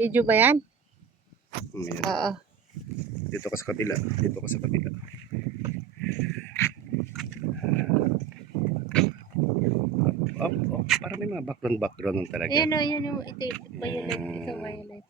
Video ba yan? Ayan. Oo. Dito ka sa kabila. Dito ka sa kabila. Para may mga background talaga. Ayan o, yan o. Ito, violet. Ito, violet.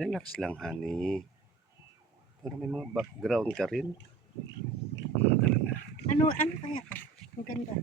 Relax lang, honey. Para may mga background ka rin. Ano kaya to? Ang ganda.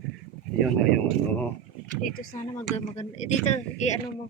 Yun na yung ano. Dito sana maganda. Dito, i-ano mo.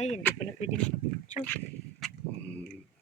Ay, hindi pala pwede mag-picture.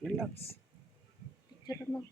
Relax. Picture mo.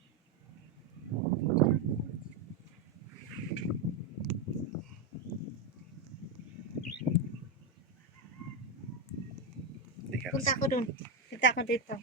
Punta ako dun. Punta ako dito.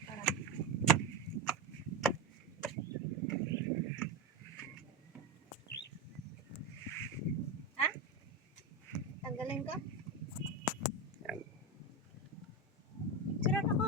Ha? Tanggalin ko? Yan. Picture ako.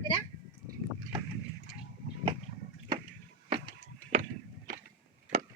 Tira?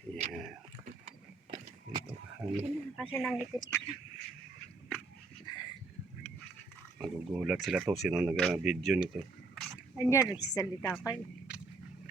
Yeah. Ito, honey. Kasi nangipit. Magugulat sila to. Sino nag-video nito? Andiyan, nagsasalita kayo.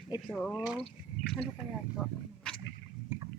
Ito, ano kaya to?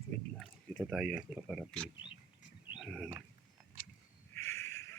Wait lang. Dito tayo. Paparating.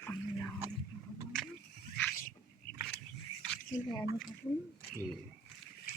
Ang lang. Hindi, ano ka po?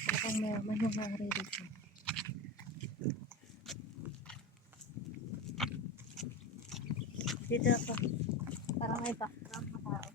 Parang may mangyari dito. Dito ako. Parang may background na tao.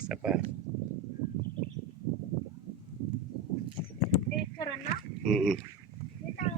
Isa pa. Picture na? Dito.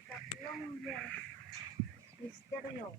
Ikatlong misteryo.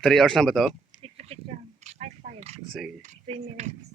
3 hours na ba to? Picture. Ay, 5. Sige. 3 minutes.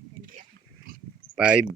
5.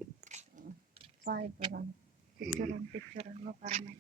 5 parang. Picture mo para may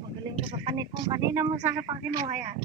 magaling ka pa. Kung kanina mo sana pang kinuha yan.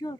Sure.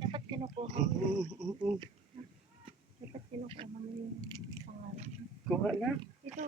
Dapat kinukuha mo. Dapat kinukuha mo yung pangalan. Kuha na. Ito.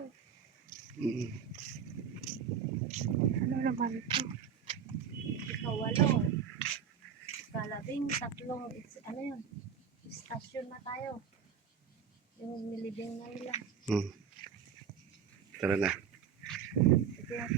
Ano naman ito? Ikawalo. Ikalabing, tatlong, ano yun? Istasyon na tayo. Yung nilibing na nila. Tara na. Ito yung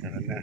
Tara na.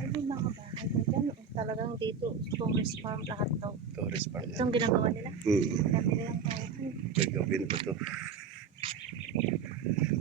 ay, yung mga bahay ko dyan. Talagang dito, tourist farm lahat to. Tourist farm Ito ang ginagawa nila. Dami nilang tauhan. Gagawin ko to.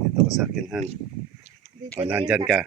Dito ka sa akin, Han. Dito O, na nandyan yung ka.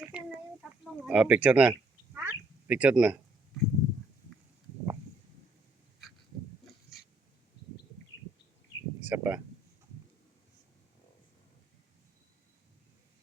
Dito na yung tatlong Picture na. Ha? Picture na. Isa pa.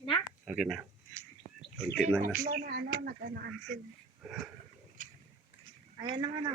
Na? Okay na. Kunti na na. Tatlo na nag-ano-ano sila. Ayan na nga na.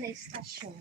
Na istasyon.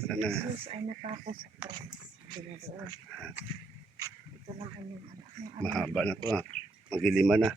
Sana. Jesus ay napako sa cross. Doon. Ito lang kanyang anak. Mahaba na to Maglilima na.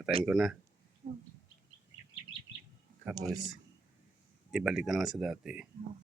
Patayin ko na. Tapos ibalik na naman sa dati.